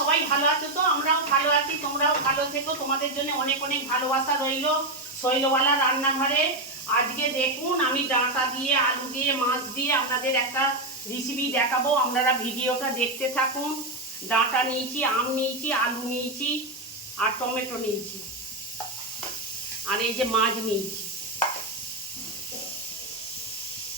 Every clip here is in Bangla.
সবাই ভালো আছো তো? আমরাও ভালো আছি, তোমরাও ভালো থেকো। তোমাদের জন্য অনেক অনেক ভালোবাসা রইল শৈলবালা রান্নাঘরে। আজকে দেখুন আমি ডাঁটা দিয়ে আলু দিয়ে মাছ দিয়ে আপনাদের একটা রেসিপি দেখাবো, আপনারা ভিডিওটা দেখতে থাকুন। ডাঁটা নিয়েছি, আম নিয়েছি, আলু নিয়েছি আর টমেটো নিয়েছি, আর এই যে মাছ নিয়েছি।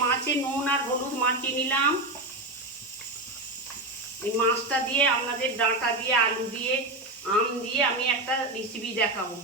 মাছে নুন আর হলুদ মাখিয়ে নিলাম। এই মাছটা দিয়ে আপনাদের ডাঁটা দিয়ে আলু দিয়ে আম দিয়ে আমি একটা রেসিপি দেখাবো।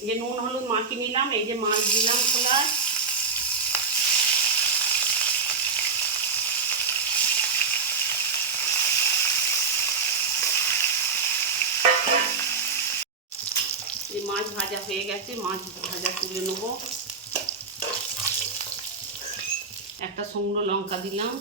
এই যে নুন হলুদ মাখিয়ে নিলাম, এই যে মাছ দিলাম খোলায়। এই মাছ ভাজা হয়ে গেছে, মাছ ভাজা তুলে নেব। একটা শুকনো লঙ্কা দিলাম,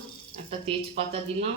একটা তেজপাতা দিলাম,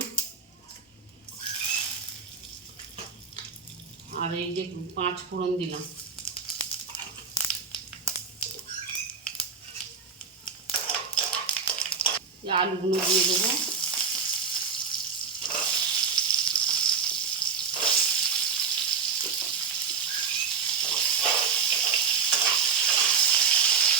আর এই যে 5 ফোড়ন দিলাম। আলুগুলো দিয়ে দেবো।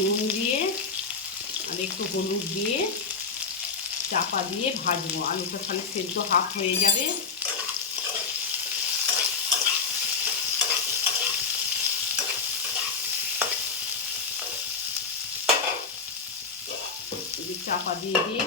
নুন দিয়ে আর একটু হলুদ দিয়ে চাপা দিয়ে ভাজবো। আলুটা খালি সেদ্ধ হাফ হয়ে যাবে। চাপা দিয়ে দিয়ে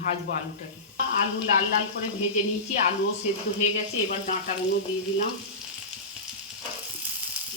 ভাজবো আলুটাকে। আলু লাল লাল করে ভেজে নিয়েছি, আলুও সেদ্ধ হয়ে গেছে। এবার ডাঁটাগুলো দিয়ে দিলাম।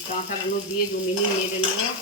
ডাঁটাগুলো দিয়ে 2 মিনিট নেড়ে নেব।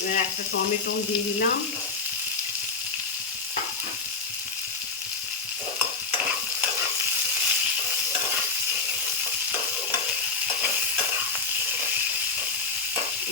এবার একটা টমেটো দিয়ে দিলাম।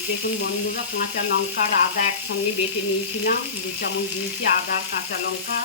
দেখুন বন্ধুরা, কাঁচা লঙ্কা আর আদা একসঙ্গে বেটে নিয়েছিলাম, 2 চামচ দিয়েছি আদা আর কাঁচা লঙ্কা,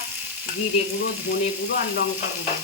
জিরে গুঁড়ো, ধনে গুঁড়ো আর লঙ্কা গুঁড়ো।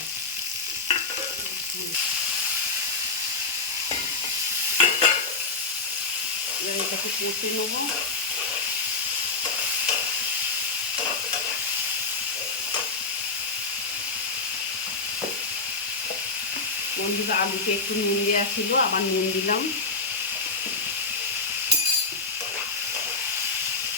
এবার এটাকে কষে নেব। বন্ধুরা, আলুতে একটু নুন দেওয়া ছিল, আবার নুন দিলাম।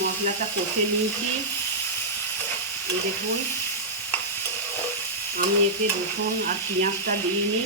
মশলাটা কষে নিয়েছি। এই দেখুন, আমি এতে রসুন আর পেঁয়াজটা দিইনি,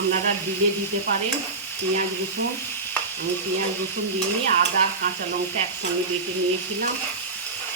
আপনারা দিলে দিতে পারেন পেঁয়াজ রসুন। আমি পেঁয়াজ রসুন দিইনি, আদা কাঁচা লঙ্কা একসঙ্গে বেটে নিয়েছিলাম,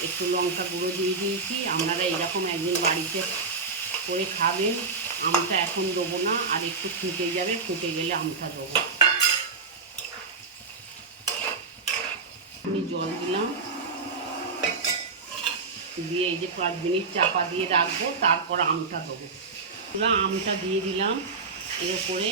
একটু লঙ্কা গুঁড়ো দিয়ে দিয়েছি। আপনারা এরকম একদিন বাড়িতে করে খাবেন। আমটা এখন দেবো না, আর একটু ফুটে যাবে, ফুটে গেলে আমটা দেবো। আমি জল দিলাম, দিয়ে এই যে 5 মিনিট চাপা দিয়ে রাখবো, তারপর আমটা দেবো। আমটা দিয়ে দিলাম এর উপরে।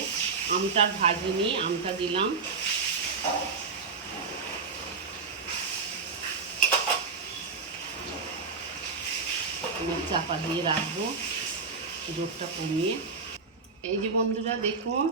আমটা ভাজিনি, আমটা দিলাম। চাপা দিয়ে রাখবো জোরটা কমিয়ে। এই যে বন্ধুরা দেখুন,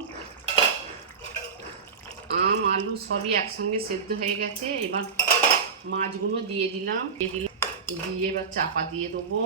আম আলু সবই একসঙ্গে সেদ্ধ হয়ে গেছে। এবার মাছগুলো দিয়ে দিলাম, দিয়ে এবার চাপা দিয়ে দেবো,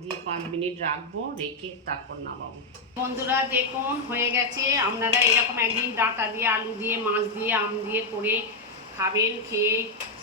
দিয়ে 5 মিনিট রাখবো, রেখে তারপর নামাবো। বন্ধুরা দেখুন হয়ে গেছে। আপনারা এরকম একদিন ডাঁটা দিয়ে আলু দিয়ে মাছ দিয়ে আম দিয়ে করে খাবেন, খেয়ে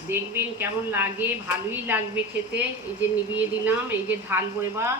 দেখবেন কেমন লাগে। ভালোই লাগবে খেতে। এই যে নিভিয়ে দিলাম, এই যে ঢালবো এবার।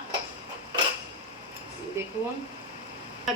দেখুন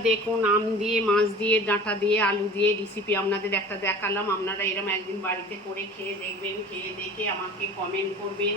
দেখুন আম দিয়ে মাছ দিয়ে ডাঁটা দিয়ে আলু দিয়ে রেসিপি আপনাদের একটা দেখালাম। আপনারা এরকম একদিন বাড়িতে করে খেয়ে দেখবেন, খেয়ে দেখে আমাকে কমেন্ট করবেন,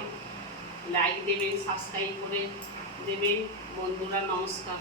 লাইক দেবেন, সাবস্ক্রাইব করে দেবেন। বন্ধুরা নমস্কার।